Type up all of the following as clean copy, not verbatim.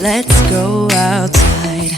let's go outside.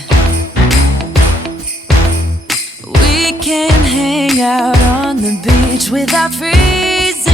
We can hang out on the beach without freezing.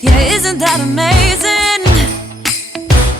Yeah, isn't that amazing?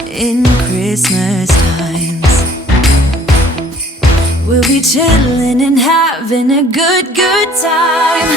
In Christmas times, we'll be chilling and having a good time.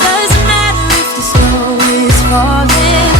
Doesn't matter if the snow is falling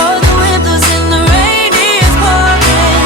or the wind blows and the rain is pouring.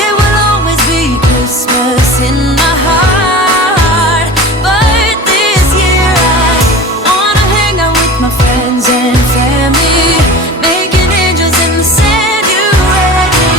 It will always be Christmas in my heart. But this year I wanna hang out with my friends and family, making angels in the sand. You ready?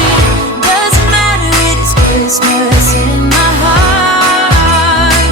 Doesn't matter, it is Christmas in my heart.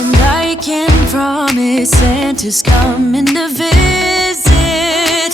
And I can promise Santa's coming to visit.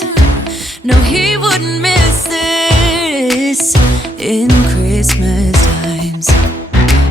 No, he wouldn't miss this in Christmas times.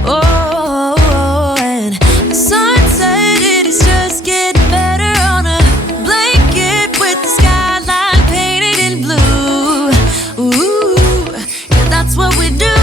Oh, and the sun said it is just getting better on a blanket with the skyline painted in blue. Ooh, yeah, that's what we do.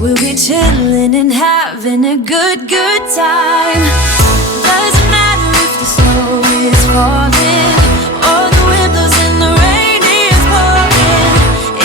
We'll be chilling and having a good time. Doesn't matter if the snow is falling or the wind blows and the rain is pouring.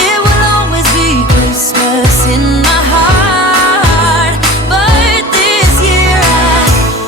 It will always be Christmas in my heart. But this year I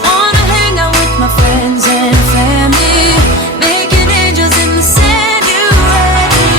wanna hang out with my friends and family, making angels in the sand. You ready?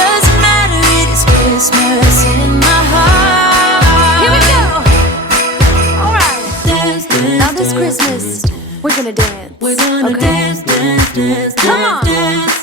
Doesn't matter, it is Christmas in my heart. Here we go. All right. Dance, dance, Now this Christmas, we're gonna dance. we're gonna Okay. dance, dance, dance, Come on. dance.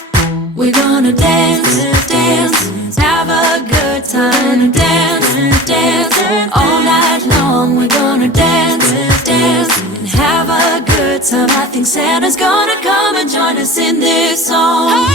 We're gonna dance, dance, have a good time. Dance, dance, all night long. We're gonna dance, dance, and have a good time. I think Santa's gonna come and join us in this song.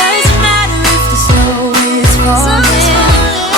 Doesn't matter if the snow is falling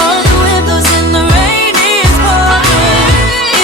or the wind blows and the rain is pouring.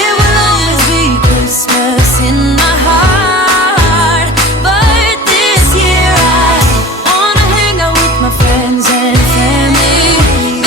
It will always be Christmas in my heart. But this year I wanna hang out with my friends and family,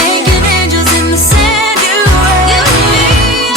making angels in the sand. You ready?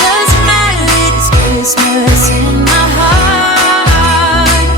Doesn't matter, it is Christmas in my heart.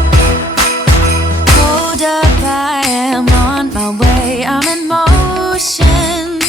Hold up, I am on my way, I'm in motion.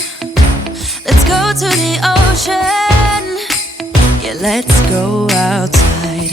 Let's go to the ocean. Yeah, let's go outside.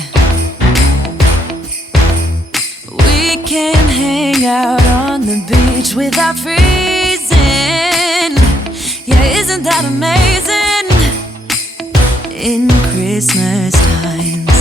We can hang out on the beach without freezing. Yeah, isn't that amazing? In Christmas times,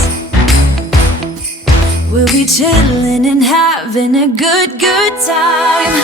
we'll be chilling and having a good time.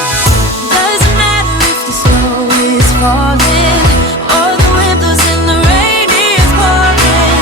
Doesn't matter if the snow is falling or the wind blows and the rain is pouring.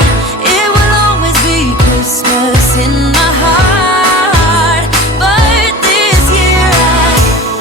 It will always be Christmas in my heart. But this year I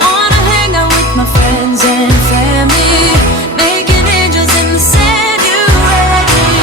wanna hang out with my friends and family, making angels in the sand. You ready?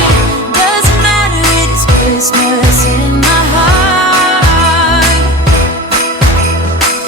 Doesn't matter, it is Christmas in my heart.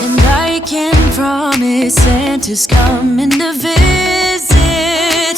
And I can promise Santa's coming to visit.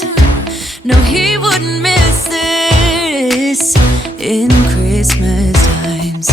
No, he wouldn't miss this in Christmas times.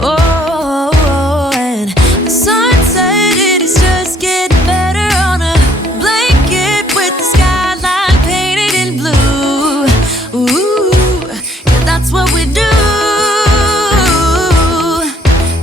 Oh, and the sun said it is just getting better on a blanket with the skyline painted in blue. Ooh, yeah, that's what we do.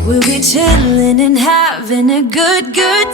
We'll be chilling and having a good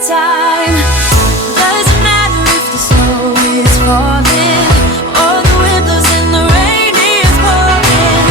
time. Doesn't matter if the snow is falling or the wind blows and the rain is pouring.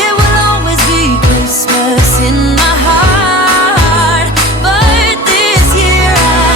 It will always be Christmas in my heart. But this year I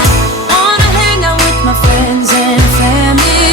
wanna hang out with my friends and family,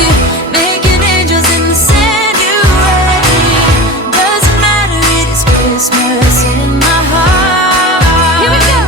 making angels in the sand. You ready? Doesn't matter, it is Christmas in my heart. Here we go.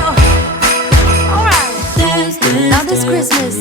All right. Dance, dance, Now this Christmas,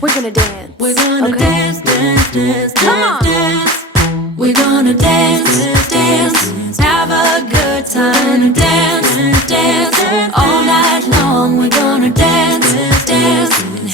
we're gonna dance. we're gonna Okay. dance, dance, dance, Come on. dance. We're gonna dance, dance, have a good time. Dance, dance, all night long. We're gonna dance, dance, and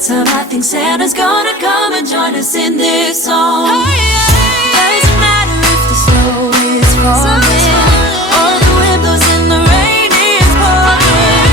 good time. I think Santa's gonna come and join us in this song. Doesn't matter if the snow is falling or the wind blows and the rain is pouring.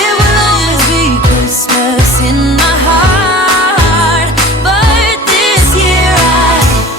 It will always be Christmas in my heart. But this year I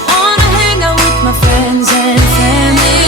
wanna hang out with my friends and family,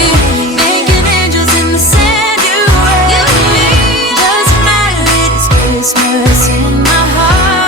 making angels in the sand. You and me. Doesn't matter, it is Christmas in my heart.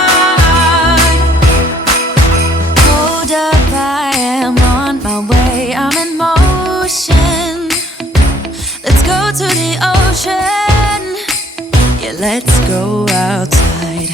Hold up, I am on my way. I'm in motion. Let's go to the ocean. Yeah, let's go outside.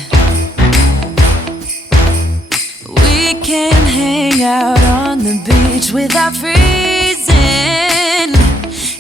We can hang out on the beach without freezing.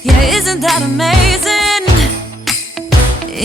Yeah, isn't that amazing?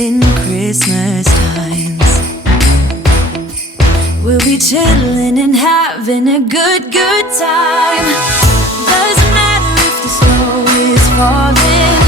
In Christmas times, we'll be chilling and having a good time. Doesn't matter if the snow is falling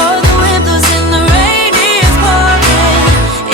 or the wind blows and the rain is pouring.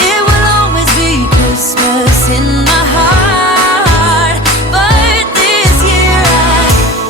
It will always be Christmas in my heart. But this year I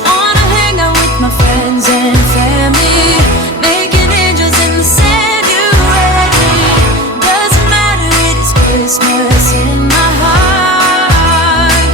wanna hang out with my friends and family, making angels in the sand. You and me. Doesn't matter, it is Christmas in my heart.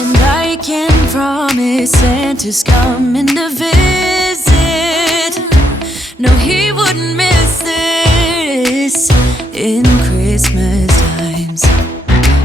And I can promise Santa's coming to visit. No, he wouldn't miss this in Christmas times.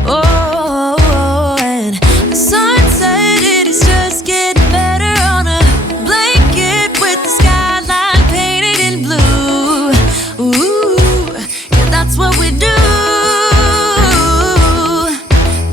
Oh, and the sun said it is just getting better on a blanket with the skyline painted in blue. Ooh, yeah, that's what we do.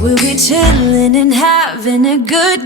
We'll be chilling and having a good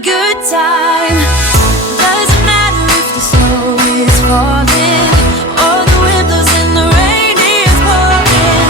time. Doesn't matter if the snow is falling or the wind blows and the rain is pouring.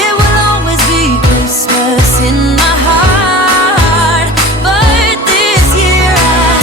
It will always be Christmas in my heart. But this year I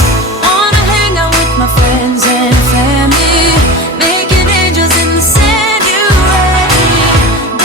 wanna hang out with my friends and family, making angels in the sand. You and me.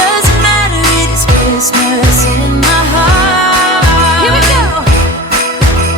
Doesn't matter, it is Christmas in my heart. Here we go.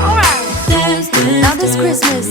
All right. Dance, dance, Now this dance. Christmas,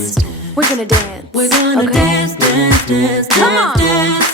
we're gonna dance. We're gonna Okay. dance, dance, dance, Come on. dance.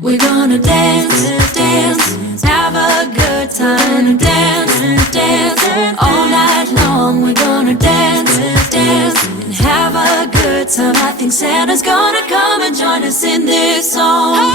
We're gonna dance, dance, have a good time. Dance, dance, all night long. We're gonna dance, dance, and have a good time. I think Santa's gonna come and join us in this song.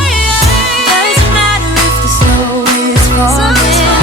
Doesn't matter if the snow is falling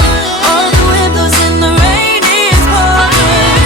or the wind blows and the rain is pouring.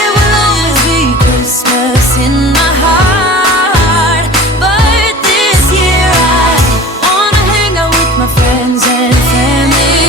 It will always be Christmas in my heart. But this year I wanna hang out with my friends and family,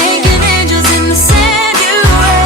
making angels in the sand. You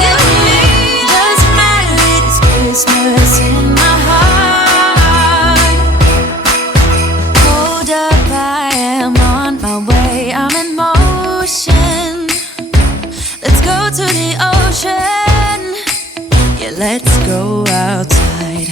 and me. Doesn't matter, it is Christmas in my heart. Hold up, I am on my way. I'm in motion. Let's go to the ocean. Yeah, let's go outside.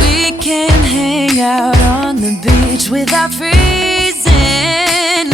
We can hang out on the beach without freezing.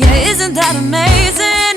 Yeah, isn't that amazing?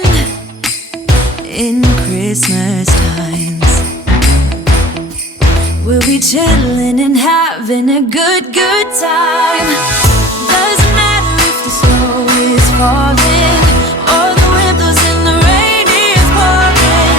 In Christmas times, we'll be chilling and having a good time. Doesn't matter if the snow is falling or the wind blows and the rain is pouring.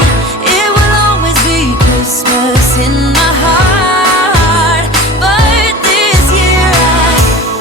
It will always be Christmas in my heart. But this year I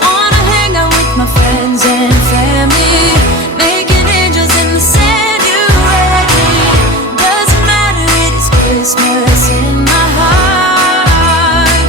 wanna hang out with my friends and family, making angels in the sand. You and me. Doesn't matter, it is Christmas in my heart.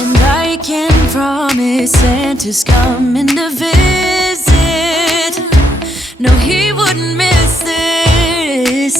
And I can promise Santa's coming to visit. No, he wouldn't miss this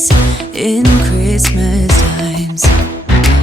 in Christmas times.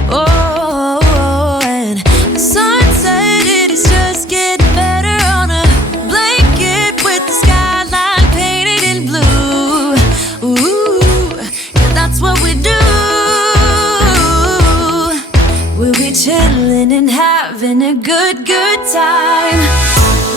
Oh, and the sun said it is just getting better on a blanket with the skyline painted in blue. Ooh, yeah, that's what we do. We'll be chilling and having a good time.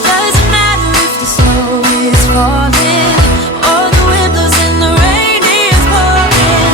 Doesn't matter if the snow is falling, or the wind blows and the rain is pouring.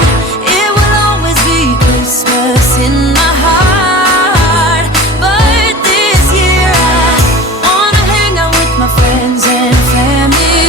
It will always be Christmas in my heart. But this year I wanna hang out with my friends and family,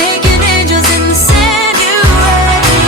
making angels in the sand. You ready?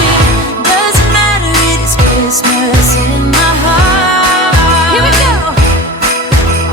Doesn't matter, it is Christmas in my heart. Here we go.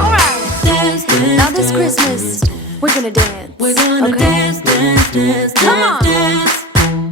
All right. Dance, dance, Now this Christmas, we're gonna dance. we're gonna okay? dance, dance, dance, Come on. dance.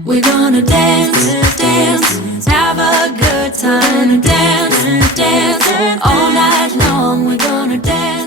We're gonna dance, dance, have a good time. Dance, dance, all night long. We're gonna dance.